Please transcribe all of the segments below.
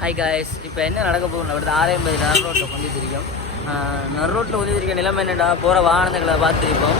Hi guys, இப்போ என்ன நடக்க போகணும் அப்படி 6:50 நர் ரோட்டில் கொஞ்சம் தெரியும். நர் ரோட்டில் கொஞ்சம் தெரியும் நிலைமை என்னடா, போகிற வாகனங்களை பார்த்துருப்போம்.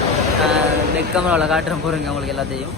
வெக்கமலை காட்டுற போகிறீங்க உங்களுக்கு எல்லாத்தையும்.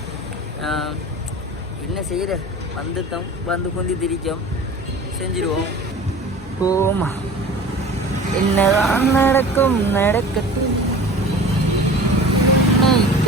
என்ன செய்கிற வந்து கொஞ்சம் திரிக்கும் செஞ்சிடுவோம். போமா, என்னதான் நடக்கும் நடக்கட்டும்,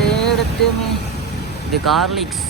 தேடட்டுமே. இது கார்லிக்ஸ்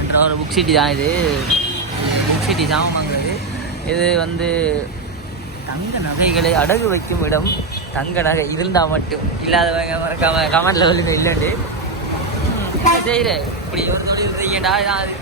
என்ற ஒரு புக் சிட்டி தான். இது புக் சிட்டி தான் வாங்குறது. இது வந்து தங்க நகைகளை அடகு வைக்கும் இடம். தங்க நகை இருந்தால் மட்டும், இல்லாதவங்க மறக்காம கமெண்ட்ல சொல்லுங்க. இல்லைண்டு செய்கிற இப்படி ஒரு தொழில் செய்யண்டா. அது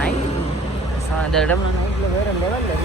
நைட் இந்த இடம் நைட்டில் வேறு லெவலில்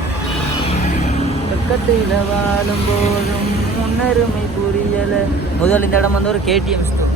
பக்கத்தில் வாழும் போதும் முன்னருமை புரியலை. முதல் இந்த இடம் வந்து ஒரு கேடிஎம் ஸ்டோர்.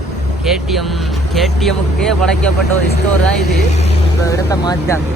கேடிஎம்முக்கே படைக்கப்பட்ட ஒரு ஸ்டோர் தான் இது. இப்போ இடத்த மாற்றிட்டாங்க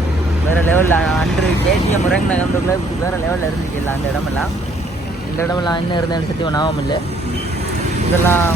வேறு லெவலில். அன்று கேடிஎம் ரேங்க் நகர்ந்துக்குள்ள வேறு லெவலில் இருந்துச்சு இல்லை அந்த இடமெல்லாம். இந்த இடமெல்லாம் என்ன இருந்தேன்னு சத்தியம் ஞாபகம் இல்லை. இதெல்லாம்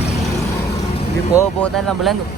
இது போக தான் எல்லாம் விளங்கும்.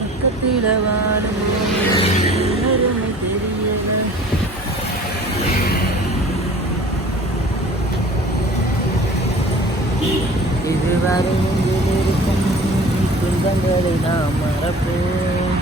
பக்கத்தில் வாழும் முன்னருமை புரியலை. இதுவரை இருக்கும் துன்பங்களை நாம் மறப்போம்.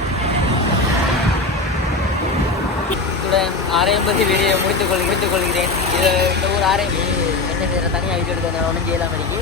இத்துடன் 6:50 வீடியோ முடித்துக் கொள்கிறேன். இது இந்த ஊர் 6:50 என்ன தனியாக வீடியோ எடுத்து ஒன்றும் செய்யலாம் இருக்கு.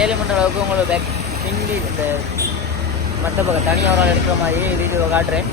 7 மணி அளவுக்கு உங்களோட பேக் ஹிந்தி இந்த மற்ற பக்கம் தனியாக ஒரு எடுக்கிற மாதிரி வீடியோ காட்டுறேன்.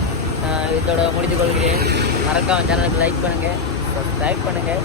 இதோட முடித்துக் கொள்கிறேன். மறக்காம சேனலுக்கு லைக் பண்ணுங்கள், சப்ஸ்கிரைப் பண்ணுங்கள்,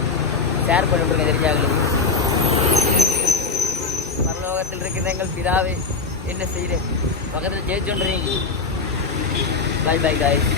ஷேர் பண்ணிவிடுங்க தெரிஞ்சாங்களுக்கு. பரலோகத்தில் இருக்கிற எங்கள் பிதாவே என்ன செய்கிறேன், பக்கத்தில் ஜெயிச்சோன்றீங்க. By by guys.